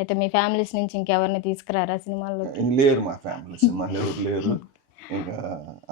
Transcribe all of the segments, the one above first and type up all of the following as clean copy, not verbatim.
అయితే మీ ఫ్యామిలీస్ నుంచి ఇంకెవరిని తీసుకురారా సినిమాల్లోకి? లేరు మా ఫ్యామిలీ సినిమాలు ఎవరు లేరు. ఇంకా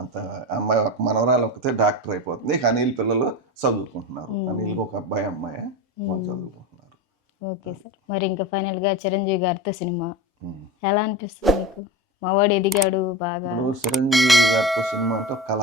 అంత అమ్మాయి ఒక మనవరాలు ఒకతే డాక్టర్ అయిపోతుంది. ఇక అనిల్ పిల్లలు చదువుకుంటున్నారు. అనిల్కి ఒక అబ్బాయి అమ్మాయి వాళ్ళు చదువుకుంటున్నారు. Okay sir. మరి ఇంకా ఫైనల్గా చిరంజీవి గారితో సినిమా ఉమ్. ఎలా అనిపిస్తుంది మీకు? మావాడు ఎదిగాడు బాగా ఇప్పుడు చిరంజీవి గారితో సినిమా అంటే ఒక కళ.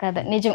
కదా, నిజం.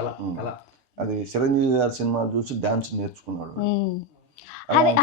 అది చిరంజీవి గారి సినిమా చూసి డాన్స్ నేర్చుకున్నాడు.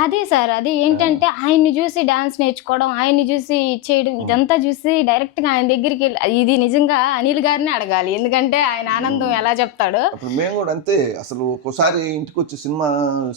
అదే సార్, అది ఏంటంటే ఆయన్ని చూసి డాన్స్ నేర్చుకోవడం, ఆయన్ని చూసి చేయడం, ఇదంతా చూసి డైరెక్ట్ గా ఆయన దగ్గరికి వెళ్ళి ఇది నిజంగా అనిల్ గారిని అడగాలి. ఎందుకంటే ఆయన ఆనందం ఎలా చెప్తాడో. అప్పుడు మేము కూడా అంతే. అసలు ఒకసారి ఇంటికి వచ్చి సినిమా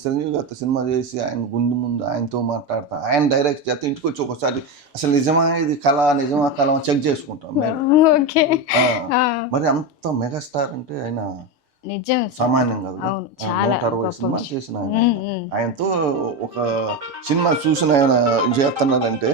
చిరంజీవి గారితో సినిమా చేసి ఆయన ముందు ఆయనతో మాట్లాడతా, ఆయన డైరెక్ట్ చేస్తే ఇంటికి వచ్చి ఒకసారి అసలు నిజమా ఇది కళ, నిజమా కళ చెక్ చేసుకుంటాం మేము. ఓకే. మరి అంత మెగాస్టార్ అంటే ఆయన నిజం సామాన్యం కాదు. అవును, చాలా 160 సినిమా చేసిన ఆయనతో ఒక సినిమా చూసిన ఆయన చేస్తున్నాడంటే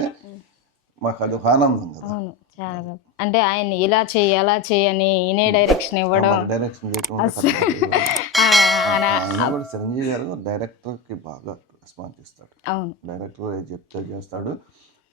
మాకు అది ఒక ఆనందం కదా. అవును, చాలా. అంటే ఆయన ఇలా చేయి అలా చేయని ఈయనే డైరెక్షన్ ఇవ్వడం, డైరెక్షన్ చేయడం. చిరంజీవి గారు డైరెక్టర్ కి బాగా రెస్పాన్స్ ఇస్తాడు. అవును, డైరెక్టర్ చెప్తే చేస్తాడు.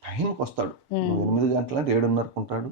టైంకి వస్తాడు. 8 గంటలు అంటే 7:30కు ఉంటాడు,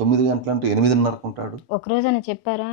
9 గంటలు అంటే 8:30కు ఉంటాడు. ఒక రోజు అని చెప్పారా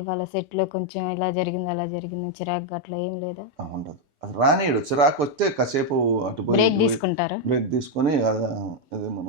ఇవాళ సెట్ లో కొంచెం ఇలా జరిగింది అలా జరిగింది చిరాకు అట్లా ఏం లేదా? ఉండదు. అది రానియడు. చిరాకు వస్తే కాసేపు అటు బ్రేక్ తీసుకుంటారా? బ్రేక్ తీసుకొని అదే మన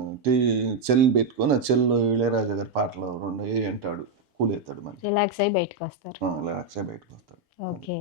చెల్ పెట్టుకొని ఆ చెల్లో ఇళయరాజా గారి పాటలు 2 అంటాడు, కూల్ అవుతాడు. మరి రిలాక్స్ అయ్యి బయటకు వస్తారు. రిలాక్స్ అయ్యి బయటకు వస్తాడు. ఓకే.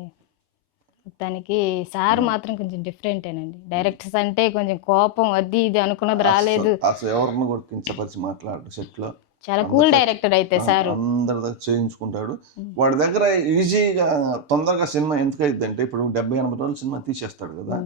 మొత్తానికి సార్ మాత్రం కొంచెం డిఫరెంటేనండి. డైరెక్టర్స్ అంటే కొంచెం కోపం అది ఇది అనుకున్నది రాలేదు. అసలు ఎవరిని కూడా కించపరిచి మాట్లాడు. సెట్ లో చాలా కూల్ డైరెక్టర్ అయితే సార్. అందరి దగ్గర చేయించుకుంటాడు. వాడి దగ్గర ఈజీగా తొందరగా సినిమా ఎందుకు అయింది అంటే, ఇప్పుడు 70-80 రోజులు సినిమా తీసేస్తాడు కదా.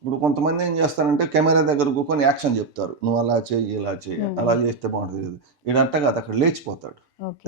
ఇప్పుడు కొంతమంది ఏం చేస్తారంటే కెమెరా దగ్గర కూర్చొని యాక్షన్ చెప్తారు, నువ్వు అలా చేయి ఇలా చేయి అలా చేస్తే బాగుంటుంది కదా. ఈడంట కాదు, అక్కడ లేచిపోతాడు.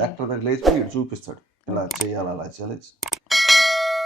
యాక్టర్ దగ్గర లేచిపోయి ఇటు చూపిస్తాడు, ఇలా చేయాలి అలా చేయాలి.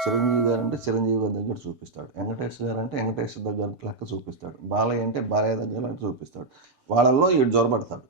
చిరంజీవి గారు అంటే చిరంజీవి గారి దగ్గర చూపిస్తాడు, వెంకటేశ్వర గారు అంటే వెంకటేశ్వర దగ్గర లెక్క చూపిస్తాడు, బాలయ్య అంటే బాలయ్య దగ్గర లెక్క చూపిస్తాడు. వాళ్ళల్లో ఈడు జొరబడతాడు,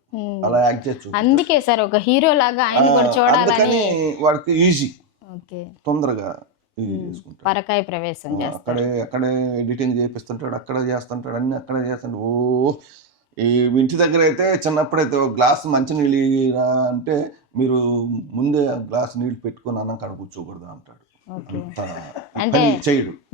అలా యాక్ట్ చేసి. అందుకే సార్ ఒక హీరో లాగా ఆయన కూడా చూడాలని వాడికి ఈజీ, తొందరగా ఈజీ చేసుకుంటాడు. పరకాయ ప్రవేశం అక్కడే ఎడిటింగ్ చేపిస్తుంటాడు, అక్కడే చేస్తుంటాడు, అన్ని అక్కడే చేస్తుంటాడు. ఈ ఇంటి దగ్గర అయితే చిన్నప్పుడైతే ఒక గ్లాస్ మంచినీళ్ళు అంటే మీరు ముందే గ్లాస్ నీళ్ళు పెట్టుకొని అన్నం కాడ కూర్చోకూడదు అంటాడు. అంటే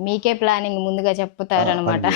మీకే ప్లానింగ్ ముందుగా చెప్తారనమాట.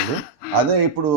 అదే ఇప్పుడు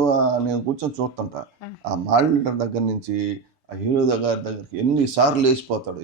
నేను కూర్చొని చూస్తుంటా, ఆ మాల్డర్ దగ్గర నుంచి ఆ హీరో దగ్గరికి ఎన్నిసార్లు లేచిపోతాడు.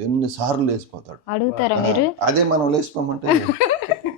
అడుగుతారా మీరు? అదే మనం లేచిపోమంటే